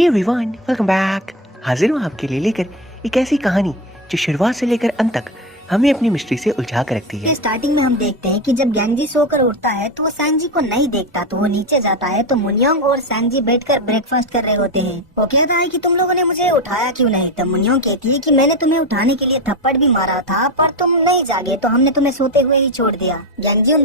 Hey everyone, welcome back. हाजिर हूँ आपके लिए लेकर एक ऐसी कहानी जो शुरुआत से लेकर अंत तक हमें अपनी मिस्ट्री से उलझा कर रखती है। स्टार्टिंग में हम देखते हैं कि जब गैंगजी सोकर उठता है तो वो सैंगजी को नहीं देखता, तो वो नीचे जाता है तो मुनियोंग और सैंगजी बैठकर ब्रेकफास्ट कर रहे होते हैं। वो कहता है कि तुम लोगों ने मुझे उठाया क्यों नहीं। तब मुनियोंग कहती है कि मैंने तुम्हें उठाने के लिए थप्पड़ भी मारा था पर तुम नहीं जागे तो हमने तुम्हें सोते हुए ही छोड़ दिया। गैंगजी उन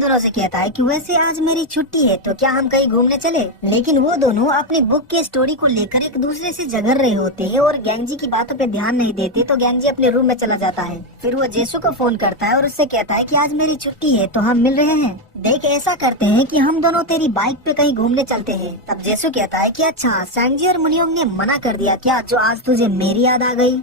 दोनों से कहता है कि वैसे आज मेरी छुट्टी है तो क्या हम कहीं घूमने चले। लेकिन वो दोनों अपनी बुक की स्टोरी को लेकर एक दूसरे से झगड़ रहे होते हैं और गैंगजी की बातों पे ध्यान नहीं देते, तो गैंगजी अपने रूम में चला जाता है। फिर वो जेसू को फोन करता है और उससे कहता है कि आज मेरी छुट्टी है तो हम मिल रहे हैं। देख, ऐसा करते हैं कि हम दोनों तेरी बाइक पे कहीं घूमने चलते हैं। तब जेसू कहता है कि अच्छा, सैंगजी और मुनियोंग ने मना कर दिया क्या जो आज तुझे मेरी याद आ गई।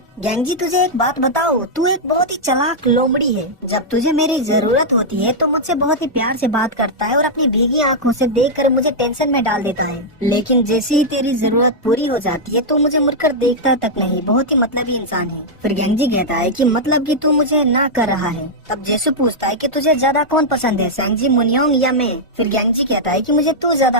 गैंगजी, तुझे एक बात बताओ, तू एक बहुत ही चालाक लोमड़ी है। जब तुझे मेरी जरूरत होती है तो मुझसे बहुत ही प्यार से बात करता है और अपनी भीगी आंखों से देखकर मुझे टेंशन में डाल देता है, लेकिन जैसे ही तेरी जरूरत पूरी हो जाती है तो मुझे मुड़कर देखता तक नहीं। बहुत ही मतलबी इंसान है। फिर गैंगजी कहता है कि मतलब कि तू मुझे ना कर रहा है। तब जेसू पूछता है कि तुझे ज्यादा कौन पसंद है, सैंगजी, मुनियोंग या मैं। फिर गैंगजी कहता है कि मुझे तू ज्यादा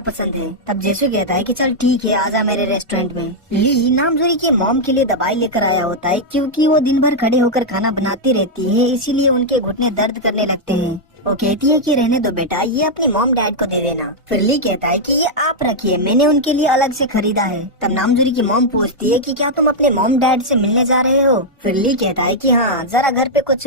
पसंद है। तब जेसू कहता है कि चल ठीक है, आजा मेरे रेस्टोरेंट में। ली नामजोरी के मॉम के लिए दवाई लेकर आया होता है क्योंकि वो दिन भर खड़े होकर खाना बनाती रहती है, इसीलिए उनके घुटने दर्द करने लगते हैं। वो कहती है कि रहने दो बेटा, ये अपने मॉम डैड को दे देना। फिर ली कहता है कि ये आप रखिए, मैंने उनके लिए अलग से खरीदा है। तब नामजोरी की मॉम पूछती है कि क्या तुम अपने मॉम डैड से मिलने जा रहे हो। फिर ली कहता है कि हाँ, जरा घर पे कुछ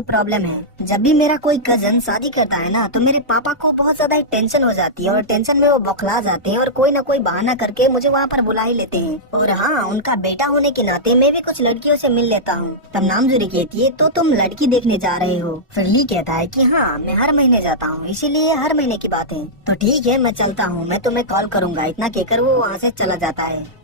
प्रॉब्लम है। जब भी मेरा कोई कजन शादी करता है ना तो मेरे पापा को बहुत ज्यादा टेंशन हो जाती है और टेंशन में वो बौखला जाते हैं और कोई न कोई बहाना करके मुझे वहाँ पर बुला ही लेते हैं। और हाँ, उनका बेटा होने के नाते मैं भी कुछ लड़कियों से मिल लेता हूँ। तब नामजोरी कहती है तो तुम लड़की देखने जा रहे हो। फिर ली कहता है कि हाँ, मैं हर महीने जाता हूँ, इसीलिए हर महीने की बात है। तो ठीक है, मैं चलता हूँ, मैं तुम्हें कॉल करूंगा। इतना कहकर वो वहाँ से चला जाता है।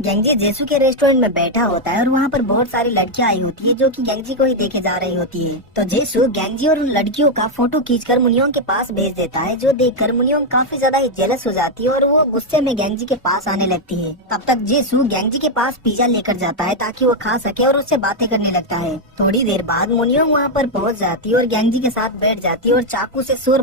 गैंगजी जेसू के रेस्टोरेंट में बैठा होता है और वहाँ पर बहुत सारी लड़कियाँ आई होती है जो कि गैंगजी को ही देखे जा रही होती है। तो जेसू गैंगजी और उन लड़कियों का फोटो खींचकर मुनियोंग के पास भेज देता है, जो देखकर मुनियोंग काफी ज्यादा ही जेलस हो जाती है और वो गुस्से में गैंगजी के पास आने लगती है। तब तक जेसू गैंगजी के पास पिज्जा लेकर जाता है ताकि वो खा सके और उससे बातें करने लगता है। थोड़ी देर बाद मुनियोंग वहाँ पर पहुँच जाती है और गैंगजी के साथ बैठ जाती है और चाकू से शोर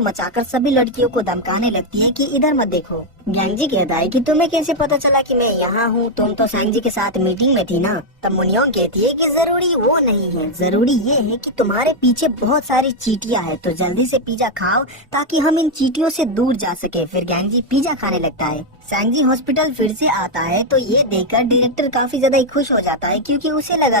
मचाकर सभी लड़कियों को धमकाने लगती है कि इधर मत देखो। गैंगजी कहता है कि तुम्हें कैसे पता चला कि मैं यहाँ हूँ, तुम तो सैंगजी के साथ मीटिंग में थी ना। तब मुनियोंग कहती है कि जरूरी वो नहीं है, जरूरी ये है कि तुम्हारे पीछे बहुत सारी चींटियां है, तो जल्दी से पिज्जा खाओ ताकि हम इन चींटियों से दूर जा सके। फिर गैंगजी पिज्जा खाने लगता है। सैंगजी हॉस्पिटल फिर से आता है तो ये देखकर डायरेक्टर काफी ज्यादा खुश हो जाता है क्योंकि उसे लगा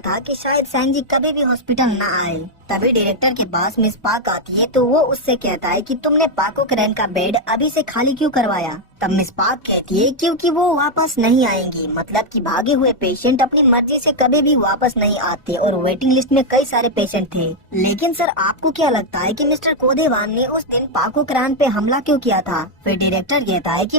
था कि शायद सैंगजी कभी भी हॉस्पिटल न आए। तभी डायरेक्टर के पास मिस पाक आती है तो वो उससे कहता है कि तुमने पाको करैन का बेड अभी से खाली क्यों करवाया। तब मिस पाक कहती है क्योंकि वो वापस नहीं आएंगी, मतलब कि भागे हुए पेशेंट अपनी मर्जी से कभी भी वापस नहीं आते और वेटिंग लिस्ट में कई सारे पेशेंट थे। लेकिन सर, आपको क्या लगता है कि मिस्टर कोदेवान ने उस दिन पाको करैन पे हमला क्यों किया था। फिर डायरेक्टर कहता है कि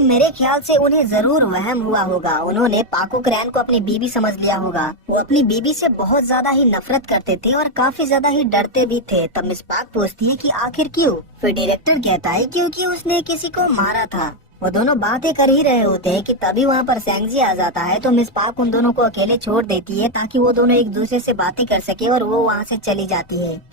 मेरे ख्याल से उन्हें जरूर वहम हुआ होगा, उन्होंने पाको करैन को अपनी बीबी समझ लिया होगा। वो अपनी बीबी से बहुत ज्यादा ही नफरत करते थे और काफी ज्यादा ही डरते भी थे। तब मिस पाक पूछती है कि आखिर क्यों। फिर डायरेक्टर कहता है क्योंकि उसने किसी को मारा था। वो दोनों बातें कर ही रहे होते हैं कि तभी वहाँ पर सैंगजी आ जाता है तो मिस पाक उन दोनों को अकेले छोड़ देती है ताकि वो दोनों एक दूसरे से बातें कर सके और वो वहाँ से चली जाती है।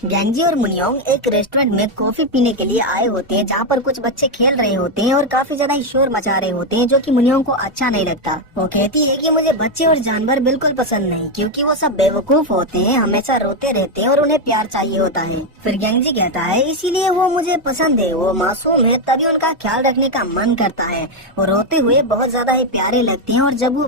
गैंगजी और मुनियोंग एक रेस्टोरेंट में कॉफी पीने के लिए आए होते हैं जहाँ पर कुछ बच्चे खेल रहे होते हैं और काफी ज्यादा शोर मचा रहे होते हैं, जो कि मुनियोंग को अच्छा नहीं लगता। वो कहती है कि मुझे बच्चे और जानवर बिल्कुल पसंद नहीं क्योंकि वो सब बेवकूफ होते हैं, हमेशा रोते रहते हैं और उन्हें प्यार चाहिए होता है। फिर गैंगजी कहता है इसीलिए वो मुझे पसंद है, वो मासूम है तभी उनका ख्याल रखने का मन करता है। वो रोते हुए बहुत ज्यादा ही प्यारे लगते हैं और जब वो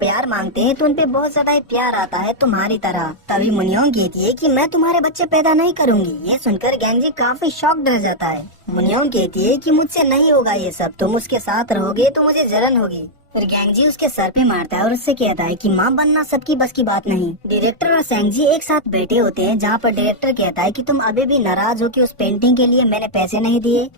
प्यार मांगते हैं तो उनपे बहुत ज्यादा ही प्यार आता है, तुम्हारी तरह। तभी मुनियोंग कहती है कि मैं तुम्हारे बच्चे पैदा नहीं करूंगी। ये सुनकर गैंगजी काफी शॉक्ड रह जाता है। मुनियोंग कहती है कि मुझसे नहीं होगा ये सब, तुम उसके साथ रहोगे तो मुझे जलन होगी। फिर गैंगजी उसके सर पे मारता है और उससे कहता है कि माँ बनना सबकी बस की बात नहीं। डायरेक्टर और सैंगजी एक साथ बैठे होते हैं जहाँ पर डायरेक्टर कहता है कि तुम अभी भी नाराज हो कि उस पेंटिंग के लिए मैंने पैसे नहीं दिए।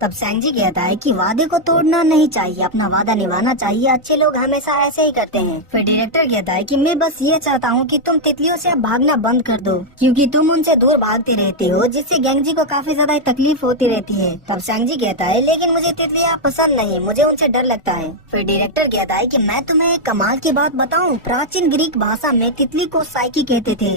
तब सैंगजी कहता है कि वादे को तोड़ना नहीं चाहिए, अपना वादा निभाना चाहिए, अच्छे लोग हमेशा ऐसे ही करते हैं। फिर डायरेक्टर कहता है कि मैं बस ये चाहता हूँ कि तुम तितलियों से अब भागना बंद कर दो क्योंकि तुम उनसे दूर भागते रहते हो, जिससे गैंगजी को काफी ज्यादा तकलीफ होती रहती है। तब सैंगजी कहता है लेकिन मुझे तितलियाँ पसंद नहीं, मुझे उनसे डर लगता है। फिर डायरेक्टर कहता है कि मैं तुम्हें एक कमाल की बात बताऊं, प्राचीन ग्रीक भाषा में तितली को साइकी कहते थे।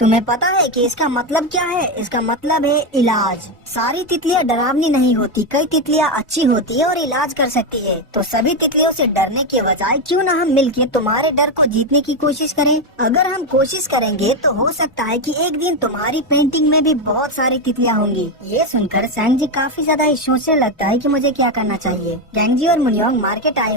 तुम्हें पता है कि इसका मतलब क्या है? इसका मतलब है इलाज। सारी तितलियां डरावनी नहीं होती, कई तितलियां अच्छी होती है और इलाज कर सकती है। तो सभी तितलियों से डरने के बजाय क्यों ना हम मिलकर तुम्हारे डर को जीतने की कोशिश करें। अगर हम कोशिश करेंगे तो हो सकता है कि एक दिन तुम्हारी पेंटिंग में भी बहुत सारी तितलियां होंगी। ये सुनकर सैंजी काफी ज्यादा सोचने लगता है कि मुझे क्या करना चाहिए। गैंजी और मुनियोंग मार्केट आए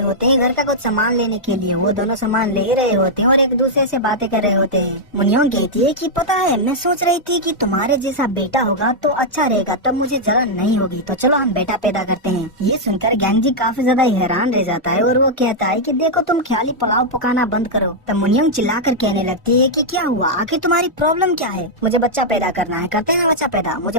होते हैं घर का कुछ सामान लेने के लिए। वो दोनों सामान ले ही रहे होते हैं और एक दूसरे से बातें कर रहे होते हैं। मुनियोंग कहती है कि पता है, मैं सोच रही थी कि तुम्हारे जैसा बेटा होगा तो अच्छा रहेगा, तब मुझे जलन नहीं होगी, तो चलो हम बेटा पैदा करते हैं। ये सुनकर गैंजी काफी ज्यादा हैरान रह जाता है और वो कहता है कि देखो तुम ख्याली पुलाव पकाना बंद करो। तब मुनियोंग चिल्लाकर कहने लगती है कि क्या हुआ, आखिर तुम्हारी प्रॉब्लम क्या है? मुझे बच्चा पैदा करना है, करते ना बच्चा पैदा, मुझे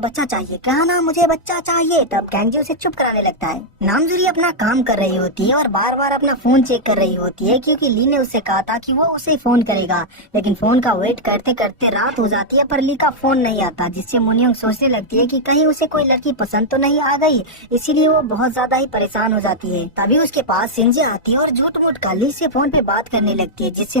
बच्चा चाहिए, कहा ना मुझे बच्चा चाहिए। तब गैंजी उसे चुप कराने लगता है। नामजुरी अपना काम कर रही होती है और बार बार अपना फोन चेक कर रही होती है, क्योंकि ली ने उससे कहा था कि वो उसे फोन करेगा। लेकिन फोन का वेट करते करते रात हो जाती है पर ली का फोन नहीं आता, जिससे मुनियोंग सोचने लगती है कि कहीं उसे कोई लड़की पसंद तो नहीं आ गई, इसीलिए वो बहुत ज्यादा ही परेशान हो जाती है। तभी उसके पास सिंजे आती है और झूठ मूठ का ली से फोन पे बात करने लगती है, जिससे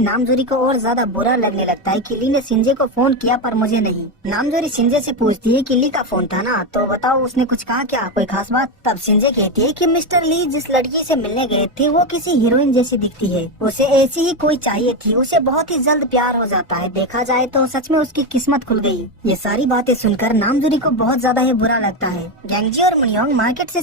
नामजुरी को और ज्यादा बुरा लगने लगता है कि ली ने सिंजे को फोन किया पर मुझे नहीं। नामजुरी सिंजे से पूछती है कि ली का फोन था ना, तो बताओ उसने कुछ कहा क्या, कोई खास बात? तब सिंजे कहती है कि मिस्टर ली जिस लड़की से मिलने गए थे वो किसी हीरोइन जैसी दिखती है, उसे ऐसी ही कोई चाहिए थी, उसे बहुत ही जल्द प्यार हो जाता है, देखा जाए तो सच में उसकी किस्मत खुल गई। ये सारी बातें सुनकर नामजुरी को बहुत ज्यादा ही बुरा लगता है। गैंजी और मुनियोंग मार्केट से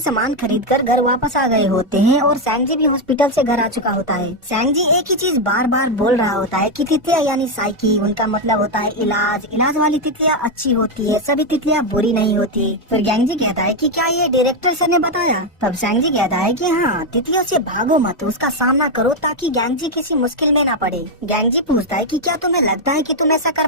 सामान खरीदकर घर वापस आ गए होते हैं और सैंजी भी हॉस्पिटल से घर आ चुका होता है। सैंजी एक ही चीज बार बार बोल रहा होता है कि तितलियां यानी साइकी, उनका मतलब होता है इलाज, इलाज वाली तितलियां अच्छी होती है, सभी तितलियां बुरी नहीं होती। फिर गैंजी कहता है कि क्या ये डायरेक्टर सर ने बताया? तब सैंजी कहता है कि हाँ, तितलियों से भागो मत, उसका सामना करो ताकि गैंजी किसी मुश्किल में न पड़े। गैंजी पूछता है कि क्या तुम्हें लगता है कि तुम ऐसा कर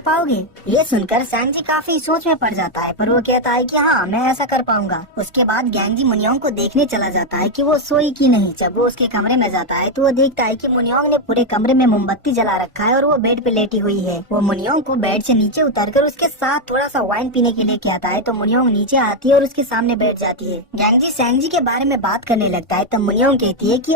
पाओगे? ये सुनकर सैंजी काफी सोच में पड़ जाता है, पर वो कहता है कि हाँ मैं ऐसा कर पाऊंगा। उसके बाद गैंजी मुनियोंग को देखने चला जाता है कि वो सोई की नहीं। जब वो उसके कमरे में जाता है तो वो देखता है कि मुनियोंग ने पूरे कमरे में मोमबत्ती जला रखा है और वो बेड पे लेटी हुई है। वो मुनियोंग को बेड से नीचे उतारकर उसके साथ थोड़ा सा वाइन पीने के लिए कहता है, तो मुनियोंग नीचे आती है और उसके सामने बैठ जाती है। गैंजी सैंजी के बारे में बात करने लगता है, तब मुनियोंग कहती है कि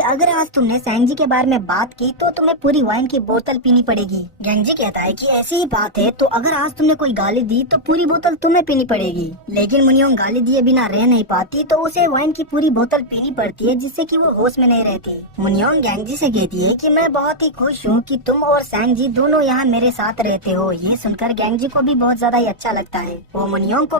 अगर आज तुमने सैंजी के बारे में बात की तो तुम्हें पूरी वाइन की बोतल पीनी पड़ेगी। गैंजी कहता है कि ऐसी ही बात है, तो अगर आज तुमने कोई गाली दी तो पूरी बोतल तुम्हें पीनी पड़ेगी। लेकिन मुनियोंग गाली दिए बिना रह नहीं पाती, तो उसे वाइन की पूरी बोतल पीनी पड़ती है, जिससे कि वो होश में नहीं रहती। मुनियोंग गैंजी से कहती है कि मैं बहुत ही खुश हूँ कि तुम और सैंजी दोनों यहाँ मेरे साथ रहते हो। ये सुनकर गैंजी को भी बहुत ज्यादा ही अच्छा लगता है। वो मुनियोंग को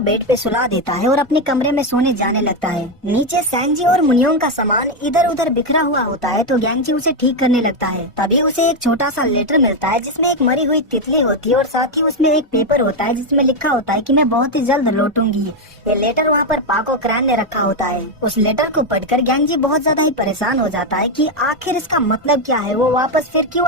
बेड पे सुला देता है और अपने कमरे में सोने जाने लगता है। नीचे सैंजी और मुनियोंग का सामान इधर उधर बिखरा हुआ होता है, तो गैंजी उसे ठीक करने लगता है। तभी उसे एक छोटा सा लेटर मिलता है जिसमें एक मरी हुई तितली होती है और साथ ही उसमें एक पेपर होता है जिसमें लिखा होता है कि मैं बहुत ही जल्द लौटूंगी। ये लेटर वहाँ पर पाको क्रान ने रखा होता है। उस लेटर को पढ़कर गैंजी बहुत ज्यादा ही परेशान हो जाता है कि आखिर इसका मतलब क्या है, वो वापस फिर क्यों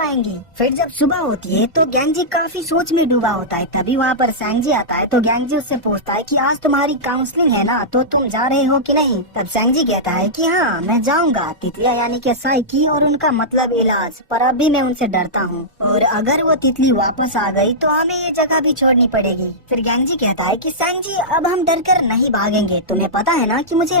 आएंगी। फिर जब सुबह होती है तो गैंजी काफी सोच में डूबा होता है। तभी वहाँ पर सैंजी आता है, तो गैंजी उससे पूछता है कि आज तुम्हारी काउंसलिंग है ना, तो तुम जा रहे हो कि नहीं? तब सैंजी कहता है कि हाँ मैं जाऊंगा, तितलियां यानी कि साइकी और उनका मतलब इलाज, पर अभी मैं उनसे डरता हूँ और अगर वो तितली वापस आ गई तो हमें ये जगह भी छोड़नी पड़ेगी। फिर गैंजी कहता है कि सैंजी अब हम डर कर नहीं भागेंगे, तुम्हें पता है ना कि मुझे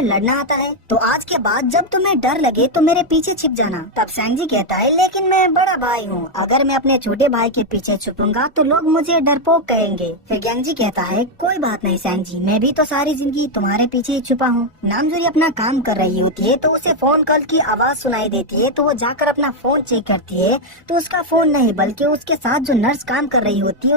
लड़ना आता है, तो आज के बाद जब तुम्हें डर लगे तो मेरे पीछे छिप जाना। तब सैंजी कहता है लेकिन मैं बड़ा भाई हूँ, अगर मैं अपने छोटे भाई के पीछे छुपूंगा तो लोग मुझे डरपोक कहेंगे। फिर गैंजी कहता है कोई बात नहीं सैंजी, मैं भी तो सारी जिंदगी तुम्हारे पीछे ही छुपा हूँ। नामजुरी अपना काम कर रही होती है तो उसे फोन कॉल की आवाज सुनाई देती है, तो वो जाकर अपना फोन चेक करती है तो उसका फोन नहीं बल्कि उसके साथ जो नर्स काम कर रही होती है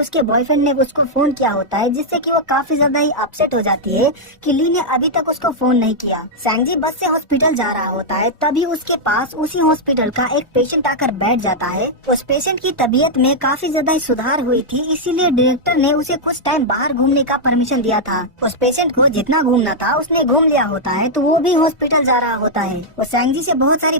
उसके बॉयफ्रेंड ने उसको फोन किया होता है, जिससे कि वो काफी ज्यादा ही अपसेट हो जाती है कि ली ने अभी तक उसको फोन नहीं किया। सैंजी बस से हॉस्पिटल जा रहा होता है, तभी उसके पास उसी हॉस्पिटल का एक पेशेंट आकर बैठ जाता है। उस पेशेंट की तबीयत में काफी ज्यादा ही सुधार हुई थी, इसीलिए डायरेक्टर ने उसे कुछ टाइम बाहर घूमने का परमिशन दिया था। उस पेशेंट को जितना घूमना था उसने घूम लिया होता है, तो वो भी हॉस्पिटल जा रहा होता है। वो सैंजी से बहुत सारी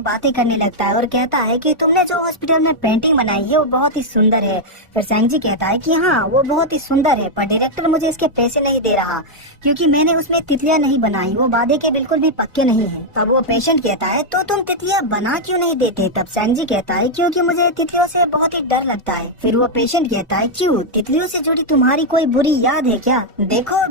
बातें करने लगता है और कहता है कि तुमने जो हॉस्पिटल में पेंटिंग बनाई है वो बहुत ही सुंदर है। फिर सैंजी कहता है कि हाँ वो बहुत ही सुंदर है, पर डायरेक्टर मुझे इसके पैसे नहीं दे रहा क्योंकि मैंने उसमें तितलियां नहीं बनाई, वो वादे के बिल्कुल भी पक्के नहीं है। तब वो पेशेंट कहता है तो तुम तितलियां बना क्यों नहीं देते? तब सैंजी कहता है क्योंकि मुझे तितलियों से बहुत ही डर लगता है। फिर वो पेशेंट कहता है क्यों, तितलियों से जुड़ी तुम्हारी कोई बुरी याद है क्या? देखो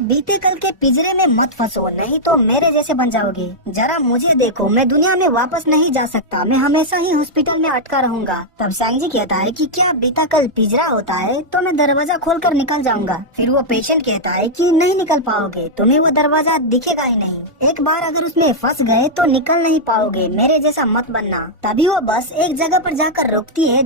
बीते कल के पिंजरे में मत फंसो, नहीं तो मेरे जैसे बन जाओगे। जरा मुझे देखो, मैं दुनिया में वापस नहीं जा सकता, मैं हमेशा ही हॉस्पिटल में अटका रहूंगा। तब सैंजी कहता है कि क्या बीता कल पिंजरा होता है तो मैं दरवाजा खोलकर निकल जाऊंगा। फिर वो पेशेंट कहता है कि नहीं निकल पाओगे, तुम्हें वो दरवाजा दिखेगा ही नहीं। एक बार अगर उसमें फंस गए तो निकल नहीं पाओगे, मेरे जैसा मत बनना। तभी वो बस एक जगह पर जाकर रुकती है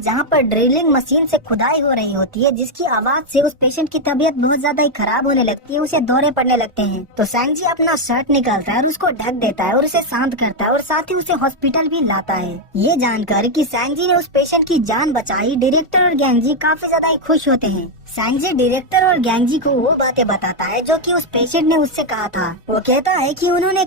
जहाँ पर ड्रिलिंग मशीन से खुदाई हो रही होती है, जिसकी आवाज से उस पेशेंट की तबीयत बहुत ज्यादा ही खराब होने लगती है, उसे दौरे पड़ने लगते हैं। तो सैंजी अपना शर्ट निकालता है और उसको ढक देता है और उसे शांत करता है और साथ ही उसे हॉस्पिटल भी लाता है। ये जानकर कि सैंजी ने उस पेशेंट की जान बचाई, डायरेक्टर और गैंजी काफी ज्यादा ही खुश होते हैं। सैंजी डायरेक्टर और गैंजी को वो बातें बताता है जो कि उस पेशेंट ने उससे कहा था। वो कहता है कि उन्होंने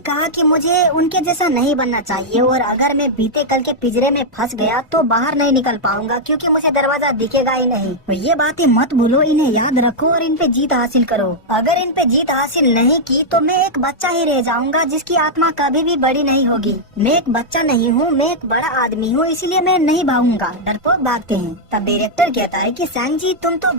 कहा कि मुझे उनके जैसा नहीं बनना चाहिए और अगर मैं बीते कल के पिंजरे में फंस गया तो बाहर नहीं निकल पाऊंगा क्योंकि मुझे दरवाजा दिखेगा ही नहीं। तो ये बातें मत भूलो, इन्हें याद रखो और इन पे जीत हासिल करो। अगर इन पे जीत हासिल नहीं की तो मैं एक बच्चा ही रह जाऊंगा जिसकी आत्मा कभी भी बड़ी नहीं होगी। मैं एक बच्चा नहीं हूँ, मैं एक बड़ा आदमी हूँ, इसलिए मैं नहीं भागूंगा। डरपोक भागते हैं। तब डायरेक्टर कहता है कि सैंजी तुम तो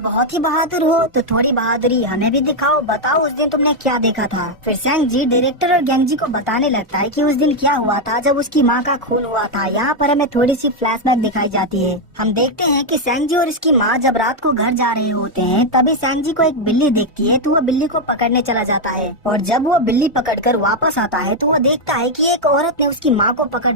बहुत ही बहादुर हो, तो थोड़ी बहादुरी हमें भी दिखाओ, बताओ उस दिन तुमने क्या देखा था। फिर सैंजी डायरेक्टर और गैंजी को बताने लगता है कि उस दिन क्या हुआ था जब उसकी माँ का खून हुआ था। यहाँ पर हमें थोड़ी सी फ्लैशबैक दिखाई जाती है। हम देखते हैं कि सैंजी और इसकी माँ जब रात को घर जा रहे होते हैं तभी सैंजी को एक बिल्ली दिखती है, तो वो बिल्ली को पकड़ने चला जाता है और जब वो बिल्ली पकड़कर वापस आता है तो वो देखता है कि एक औरत ने उसकी माँ को पकड़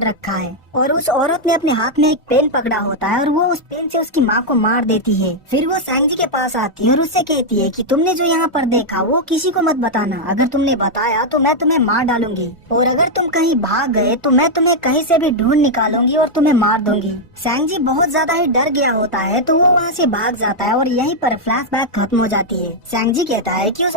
रखा है और उस औरत ने अपने हाथ में एक पेन पकड़ा होता है और वो उस पेन से उसकी माँ को मार देती है। फिर वो सैंजी के पास आती है और उससे कहती है कि तुमने जो यहाँ पर देखा वो किसी को मत बताना, अगर तुमने बताया तो मैं तुम्हें मार डालूंगी और अगर तुम कहीं भाग गए तो मैं तुम्हें कहीं से भी ढूंढ निकालूंगी और तुम्हें मार दूंगी। सैंजी बहुत ज्यादा ही डर गया होता है तो वो वहाँ से भाग जाता है और यहीं पर फ्लैशबैक खत्म हो जाती है। सैंजी कहता है कि उस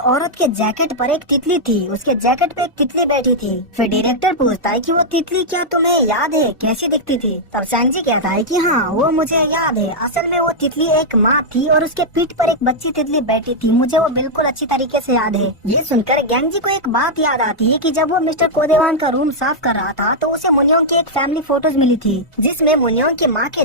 औरत के जैकेट पर एक तितली थी, उसके जैकेट पे एक तितली बैठी थी। फिर डायरेक्टर पूछता है कि वो तितली क्या तुम्हें याद है, कैसी दिखती थी। तब सैंजी कहता है कि हाँ वो मुझे याद है, असल में वो तितली एक माँ थी और उसके पीठ पर एक बच्ची तितली बैठी थी, मुझे वो बिल्कुल अच्छी तरीके से याद है। ये सुनकर गैंजी को एक बात याद आती है कि जब वो मिस्टर कोदेवान का रूम साफ कर रहा था तो उसे मुनियोंग की एक फैमिली फोटोज मिली थी जिसमें मुनियोंग की माँ के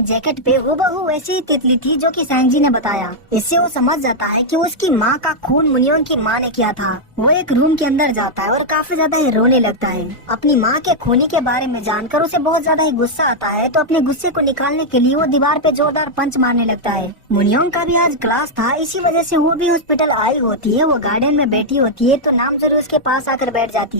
जैकेट पे हूबहू वैसी ही तितली थी जो कि सैंजी ने बताया। इससे वो समझ जाता है कि उसकी माँ का खून मुनियोंग की माँ ने किया था। वो एक रूम के अंदर जाता है और काफी ज्यादा ही रोने लगता है। अपनी माँ के खूनी के बारे में जानकर उसे बहुत ज्यादा ही गुस्सा आता है, तो अपने गुस्से को निकालने के लिए वो दीवार पे जोरदार पंच मारने लगता है। मुनियोंग का भी आज क्लास था, इसी वजह से वो भी हॉस्पिटल आई होती है। वो गार्डन में बैठी होती है तो नामजोरी उसके पास आकर बैठ जाती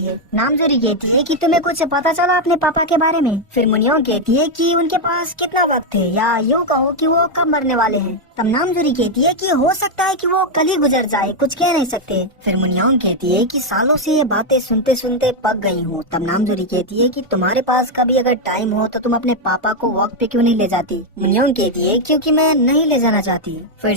है। नामजोरी कहती है कि तुम्हें कुछ पता चला अपने पापा के बारे में। फिर मुनियोंग कहती है कि उनके पास कितना वक्त है, या यूँ कहो कि वो कब मरने वाले हैं। तब नामजोरी कहती है कि हो सकता है कि वो कल ही गुजर जाए, कुछ कह नहीं सकते। फिर मुनियोंग कहती है कि सालों से ये बातें सुनते सुनते पक गई हूँ। तब नामजोरी कहती है कि तुम्हारे पास कभी अगर टाइम हो तो तुम अपने पापा को वॉक पे क्यों नहीं ले जाती। मुनियोंग कहती है क्योंकि मैं नहीं ले जाना चाहती। फिर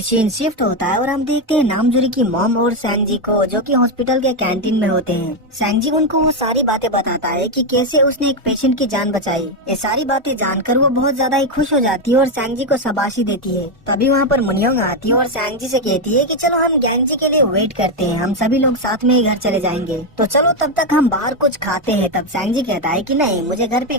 सीन शिफ्ट होता है और हम देखते हैं नामजोरी की मॉम और सैंजी को, जो कि हॉस्पिटल के कैंटीन में होते हैं। सैंजी उनको वो सारी बातें बताता है कि कैसे उसने एक पेशेंट की जान बचाई। ये सारी बातें जानकर वो बहुत ज्यादा ही खुश हो जाती है और सैंजी को शाबाशी देती है। तभी वहाँ पर मुनियोंग आती है और सैंजी से कहती है कि चलो हम गैंजी के लिए वेट करते हैं, हम सभी लोग साथ में ही घर चले जाएंगे, तो चलो तब तक हम बाहर कुछ खाते हैं। तब सैंजी कहता है कि नहीं, मुझे घर पे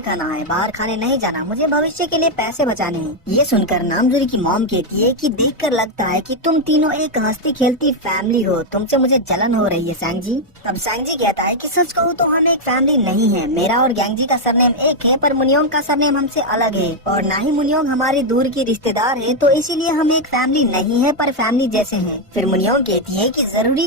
खाना है, बाहर खाने नहीं जाना, मुझे भविष्य के लिए पैसे बचाने हैं। ये सुनकर नामजोरी की मॉम कहती है कि देखकर लगता है कि तुम तीनों एक हंसती खेलती फैमिली हो, तुमसे मुझे जलन हो रही है सैंजी। तब सैंजी कहता है कि सच कहूँ तो हम एक फैमिली नहीं है, मेरा और गैंजी का सरनेम एक है पर मुनियोंग का सरनेम हमसे अलग है और ना ही मुनियोंग हमारी दूर की रिश्तेदार है, तो इसीलिए हम एक फैमिली नहीं है पर फैमिली जैसे हैं। फिर मुनियोंग कहती है कि जरूरी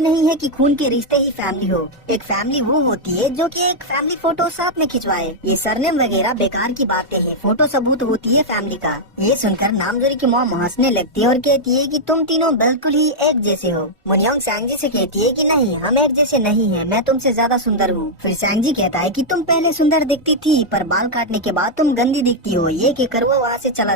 नहीं है कि खून के रिश्ते ही फैमिली हो, एक फैमिली वो होती है जो कि एक फैमिली फोटो साथ में खिंचवाए। ये सरनेम वगैरह बेकार की बातें हैं, फोटो सबूत होती है फैमिली का। ये सुनकर नामजोरी की मॉम हंसने लगती है और कहती है कि तुम तीनों बिल्कुल ही एक जैसे हो। मुनियोंग सैंजी से कहती है कि नहीं, हम एक जैसे नहीं है, मैं तुमसे ज्यादा सुंदर हूँ। फिर सैंजी कहता है कि तुम पहले सुंदर दिखती थी पर बाल काटने के बाद तुम गंदी दिखती हो। ये कहकर वो वहाँ से चला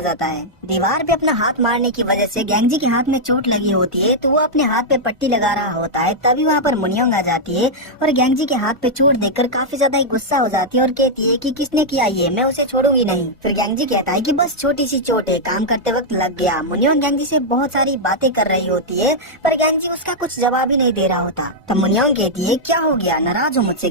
जाता है। दीवार पे अपना हाथ मारने की वजह से गैंजी के हाथ में चोट लगी होती है, तो वो अपने हाथ पे पट्टी लगा रहा होता है। तभी वहाँ पर मुनियोंग आ जाती है और गैंजी के हाथ पे चोट देखकर काफी ज्यादा ही गुस्सा हो जाती है और कहती है कि किसने किया ये, मैं उसे छोड़ूंगी नहीं। फिर गैंजी कहता है कि बस छोटी सी चोट है, काम करते वक्त लग गया। मुनियोंग गैंजी से बहुत सारी बातें कर रही होती है पर गैंजी उसका कुछ जवाब ही नहीं दे रहा होता। तब मुनियोंग कहती है क्या हो गया, नाराज हो मुझसे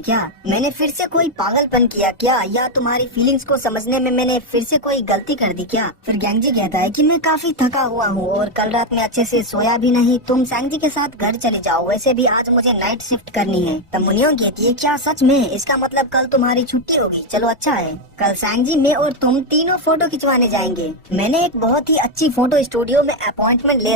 क्या, मैंने फिर से कोई पागलपन किया क्या, या तुम्हारी फीलिंग्स को समझने में मैंने फिर से कोई गलती कर दी क्या। फिर गैंजी कहता है कि मैं काफी थका हुआ हूँ और कल रात में अच्छे से सोया भी नहीं, तुम सैंजी के साथ घर चले जाओ, वैसे भी आज मुझे नाइट शिफ्ट करनी है। तब मुनियोंग कहती है क्या सच में, इसका मतलब कल तुम्हारी छुट्टी होगी, चलो अच्छा है। कल सैंजी, मैं और तुम तीनों फोटो खिंचवाने जाएंगे। मैंने एक बहुत ही अच्छी फोटो स्टूडियो में अपॉइंटमेंट ले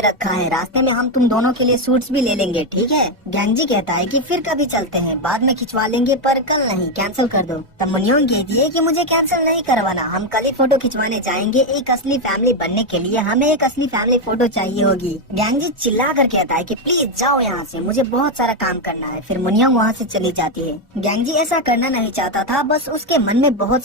रखा है, रास्ते में हम तुम दोनों के लिए सूट्स भी ले लेंगे, ठीक है? गैंजी कहता है कि फिर कभी चलते हैं, बाद में खिंचवा लेंगे, पर कल नहीं, कैंसिल कर दो। तब मुनियोंग कहती है कि मुझे कैंसिल नहीं करवाना, हम कल ही फोटो खिंचवाने जाएंगे। एक असली फैमिली बनने के लिए हमें एक असली फैमिली फोटो चाहिए होगी। गैंजी चिल्ला कर कहता है कि प्लीज जाओ यहाँ से, मुझे बहुत सारा काम करना है। फिर मुनियोंग वहाँ से चली जाती है। गैंजी ऐसा करना नहीं चाहता था, बस उसके मन में बहुत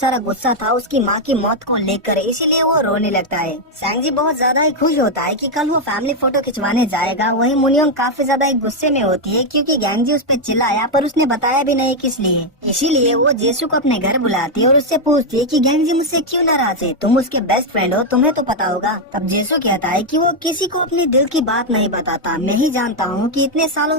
सारा गुस्सा था उसकी माँ की मौत को लेकर, इसीलिए वो रोने लगता है। सैंजी बहुत ज्यादा ही खुश होता है कि कल वो फैमिली फोटो खिंचवाने जाएगा। वही मुनियोंग काफी ज्यादा ही गुस्से में होती है क्योंकि गैंजी उस पर चिल्लाया पर उसने बताया भी नहीं किस लिए। इसीलिए वो जेसु को अपने घर बुलाती है और उससे पूछती है कि गैंजी मुझसे क्यों नाराज है, तुम उसके बेस्ट फ्रेंड हो, तुम्हें तो पता होगा। तब जेसु कहता है कि वो किसी को अपनी दिल की बात नहीं बताता, मैं ही जानता हूँ कि इतने सालों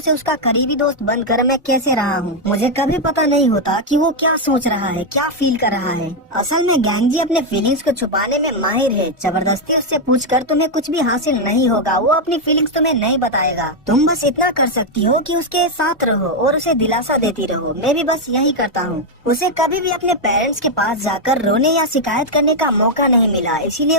से उसका करीबी दोस्त बनकर मैं कैसे रहा हूँ। मुझे कभी पता नहीं होता कि वो क्या सोच रहा है, क्या फील कर रहा है। असल में गैंजी अपने फीलिंग्स को छुपाने में माहिर है। जबरदस्ती उससे पूछकर तुम्हें कुछ भी हासिल नहीं होगा, वो अपनी फीलिंग्स तुम्हें नहीं बताएगा। तुम बस इतना कर सकती हो कि उसके साथ रहो और उसे दिलासा देती रहो। मैं भी बस यही करता हूँ। उसे कभी भी अपने पेरेंट्स के पास जाकर रोने या शिकायत करने का मौका नहीं मिला, इसीलिए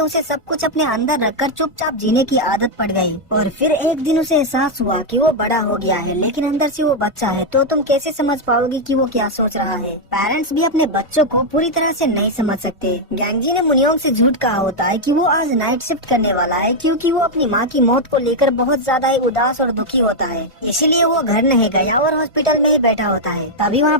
उसे सब कुछ अपने अंदर रखकर चुपचाप जीने की आदत पड़ गई। और फिर एक दिन उसे एहसास हुआ कि वो बड़ा हो गया है लेकिन अंदर से वो बच्चा है। तो तुम कैसे समझ पाओगी कि वो क्या सोच रहा है? पेरेंट्स भी अपने बच्चों को पूरी तरह से नहीं समझ सकते। गैंजी ने मुनियोंग से झूठ कहा होता है कि वो आज नाइट शिफ्ट करने वाला है क्योंकि वो अपनी माँ की मौत को लेकर बहुत ज्यादा ही उदास और दुखी होता है, इसीलिए वो घर नहीं गया और हॉस्पिटल में ही बैठा होता है। तभी वहाँ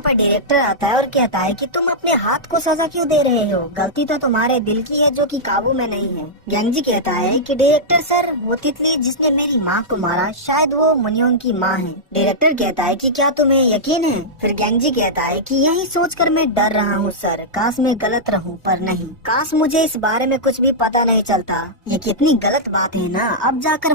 पर डायरेक्टर आता है और कहता है कि तुम अपने हाथ को सजा क्यों दे रहे हो, गलती तो तुम्हारे दिल की है जो कि काबू में नहीं है। गैंजी कहता है कि डायरेक्टर सर, वो तितली जिसने मेरी माँ को मारा शायद वो मुनियोंग की माँ है। डायरेक्टर कहता है कि क्या तुम्हें यकीन है? फिर गैंजी कहता है कि यही सोचकर मैं डर रहा हूँ सर, काश मैं गलत रहूँ पर नहीं, काश मुझे इस बारे में कुछ भी पता नहीं चलता। ये कितनी गलत बात है ना। अब जाकर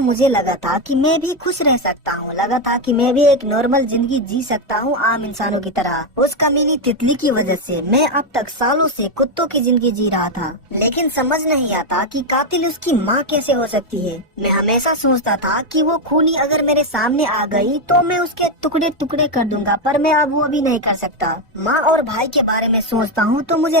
मुझे लगा था कि मैं भी खुश रह सकता हूँ, लगा था कि मैं भी एक नॉर्मल जिंदगी जी सकता हूँ आम इंसानों की तरह। उस कमीनी तितली की वजह से मैं अब तक सालों से कुत्तों की जिंदगी जी रहा था, लेकिन समझ नहीं आता कि कातिल उसकी माँ कैसे हो सकती है। मैं हमेशा सोचता था कि वो खूनी अगर मेरे सामने आ गई तो मैं उसके टुकड़े टुकड़े कर दूंगा, पर मैं अब वो भी नहीं कर सकता। माँ और भाई के बारे में सोचता हूँ तो मुझे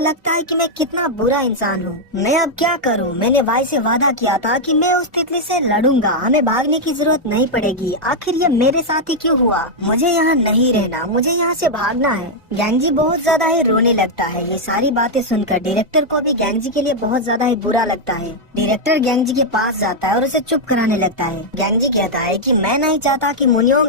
लगता है कि मैं कितना बुरा इंसान हूँ। मैं अब क्या करूँ? मैंने भाई से वादा किया था कि मैं उस तितली से लड़ूंगा, हमें भागने की जरूरत नहीं पड़ेगी। आखिर ये मेरे साथ ही क्यों हुआ? मुझे यहाँ नहीं रहना, मुझे यहाँ से भागना है। गैंजी बहुत ज्यादा ही रोने लगता है। ये सारी बातें सुनकर डायरेक्टर को भी गैंजी के लिए बहुत ज्यादा ही बुरा लगता है। डायरेक्टर गैंजी के पास जाता है और उसे चुप कराने लगता है। गैंजी कहता है कि मैं नहीं चाहता कि मुनियोंग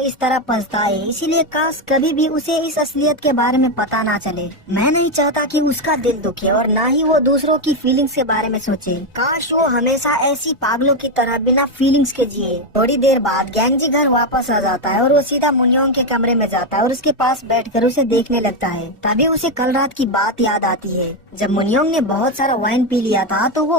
इस तरह पछताए, इसीलिए काश कभी भी उसे इस असलियत के बारे में पता ना चले। मैं नहीं चाहता कि उसका दिल दुखे और ना ही वो दूसरों की फीलिंग्स के बारे में सोचे। काश वो हमेशा ऐसी पागलों की तरह बिना फीलिंग्स के जिए। थोड़ी देर बाद गैंजी घर वापस आ जाता है और वो सीधा मुनियोंग के कमरे में जाता है और उसके पास बैठकर उसे देखने लगता है। तभी उसे कल रात की बात याद आती है जब मुनियोंग ने बहुत सारा वाइन पी लिया था तो वो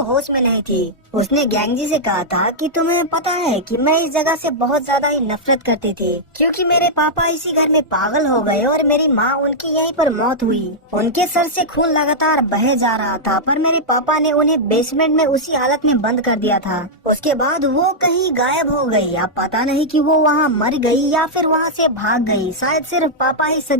होश में नहीं थी। उसने गैंजी से कहा था कि तुम्हें पता है कि मैं इस जगह से बहुत ज्यादा ही नफरत करती थी क्योंकि मेरे पापा इसी घर में पागल हो गए और मेरी माँ उनकी यहीं पर मौत हुई। उनके सर से खून लगातार बहे जा रहा था पर मेरे पापा ने उन्हें बेसमेंट में उसी हालत में बंद कर दिया था। उसके बाद वो कहीं गायब हो गई। अब पता नहीं कि वो वहाँ मर गई या फिर वहाँ से भाग गई, शायद सिर्फ पापा ही सच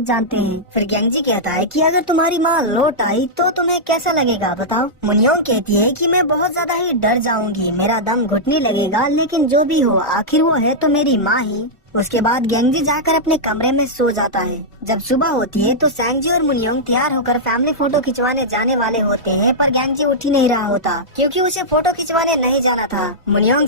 जानते हैं। फिर गैंजी कहता है कि अगर तुम्हारी माँ लौट आई तो तुम्हें कैसा लगेगा बताओ? मुनियोंग कहती है कि मैं बहुत ज्यादा ही डर जाऊंगी, मेरा दम घुटने लगेगा, लेकिन जो भी हो आखिर वो है तो मेरी माँ ही। उसके बाद गैंजी जाकर अपने कमरे में सो जाता है। जब सुबह होती है तो सैंजी और मुनियोंग तैयार होकर फैमिली फोटो खिंचवाने जाने वाले होते हैं, पर गैंजी उठ ही नहीं रहा होता क्योंकि उसे फोटो खिंचवाने नहीं जाना था। मुनियोंग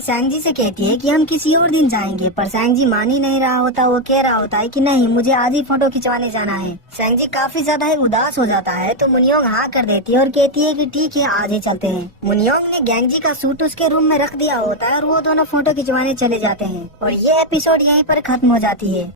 सैंजी से कहती है कि हम किसी और दिन जाएंगे, पर सैंजी मान ही नहीं रहा होता। वो कह रहा होता है कि नहीं, मुझे आज ही फोटो खिंचवाने जाना है। सैंजी काफी ज्यादा ही उदास हो जाता है तो मुनियोंग हाँ कर देती है और कहती है कि ठीक है आज ही चलते हैं। मुनियोंग ने गैंजी का सूट उसके रूम में रख दिया होता है और वो दोनों फोटो खिंचवाने चले जाते हैं और ये एपिसोड यहीं पर खत्म हो जाती है।